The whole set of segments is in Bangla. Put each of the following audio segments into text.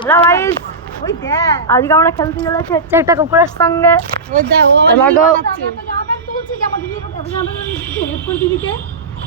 হ্যালো গাইস, ওই দেখ আজকে আমরা খেলতে চলেছি হচ্ছে একটা কুকুরের সঙ্গে। ওই দেখ ও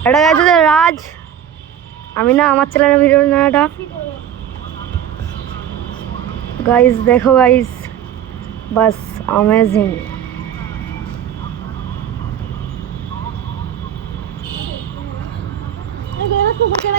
এটা গেছে যে রাজ, আমি না, আমার চ্যানেলের ভিডিও না এটা। গাইস দেখো গাইস, বাস অ্যামেজিং।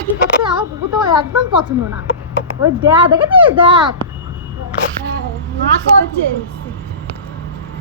কি করছে আমার কুকুর তো একদম পছন্দ না। ওই দেখ দেখেছিস, দেখ হা করছে,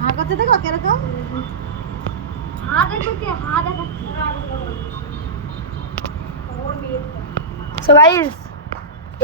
হা করছে, দেখো কিরকম সো গাইস,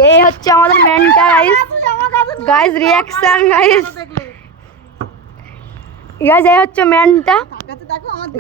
এই হচ্ছে আমাদের মেনটা guys. Guys reaction guys, guys এই হচ্ছে মেনটা।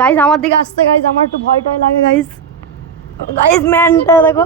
গাইস আমার দিকে আসছে গাইস, আমার একটু ভয় টয় লাগে গাইস। গাইস মেনটা দেখো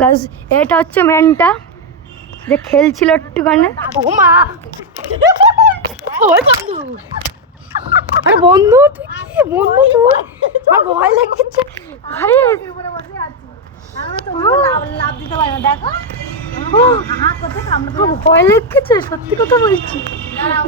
গাইস, এটা হচ্ছে মেনটা যে খেলছিল একটুখানি। ও মা, ওই বন্ধু, আরে বন্ধু তুই কি বন্ধু, তুই আমার ভয় লাগছে গাইস। ভয় লাগছে, সত্যি কথা বলছি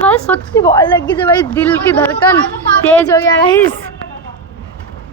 গাইস, সত্যি ভয় লাগছে ভাই। দিল কি ধড়কন তেজ হয়ে গেছে গাইস।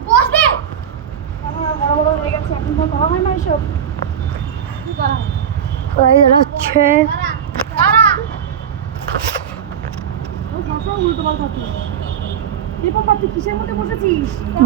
হচ্ছে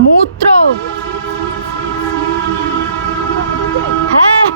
মূত্র, হ্যাঁ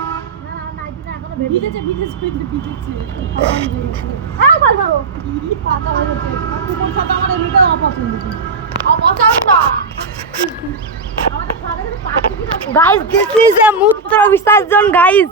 গাইস, দিস ইজ এ মূত্র বিসর্জন গাইস,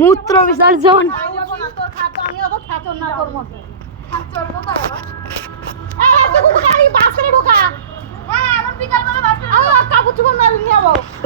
মূত্র বিসর্জন।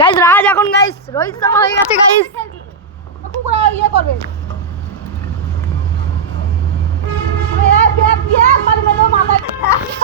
গাইস রাজ এখন গাইস রোহিত শর্মা হয়ে গেছে গাইস।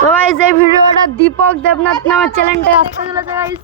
তো গাইস এই ভিডিওটা দীপক দেবনাথ নামের চ্যানেলটা আসতে চলেছে গাইস।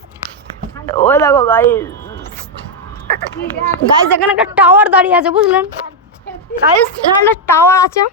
ওই দেখো গাইস, গাইস এখানে একটা টাওয়ার দাঁড়িয়ে আছে বুঝলেন গাইস, এখানে একটা টাওয়ার আছে।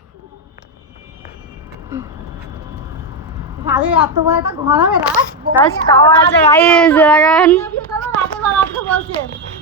গাইস টাওয়ার আছে গাইস, দেখেন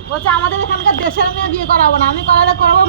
বলছে আমাদের এখানকার দেশের মেয়ে বিয়ে করাবো না, আমি করালে করাবো।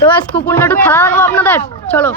তো গাইস কুকুরটা একটু খেলা দেবো আপনাদের, চলো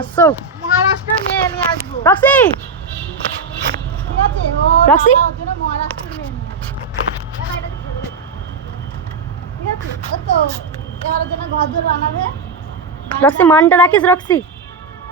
আসো। মহারাষ্ট্রের মেয়ে নিয়ে আসবো, রক্সি ঠিক আছে? ও রক্সি? মহারাষ্ট্রের মেয়ে নিয়ে আসবো, ঠিক আছে? ও তো এবারের জন্য ঘর ধরে বানাবে, রক্সি মানটা রাখিস রক্সি।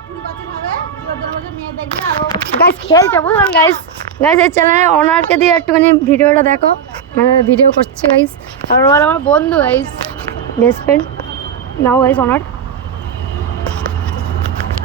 20 বছর হবে, ওর জন্য বলছে মেয়ে দেখবি। আর ও গাইস খেলছে বুঝলেন গাইস। গাইস এই চ্যানেলের ওনারকে দিয়ে একটুখানি ভিডিওটা দেখো, মানে ভিডিও করছে গাইস। আর ওরা আমার বন্ধু গাইস, বেস্ট ফ্রেন্ড নাও গাইস ওনার।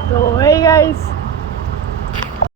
তো এই গাইস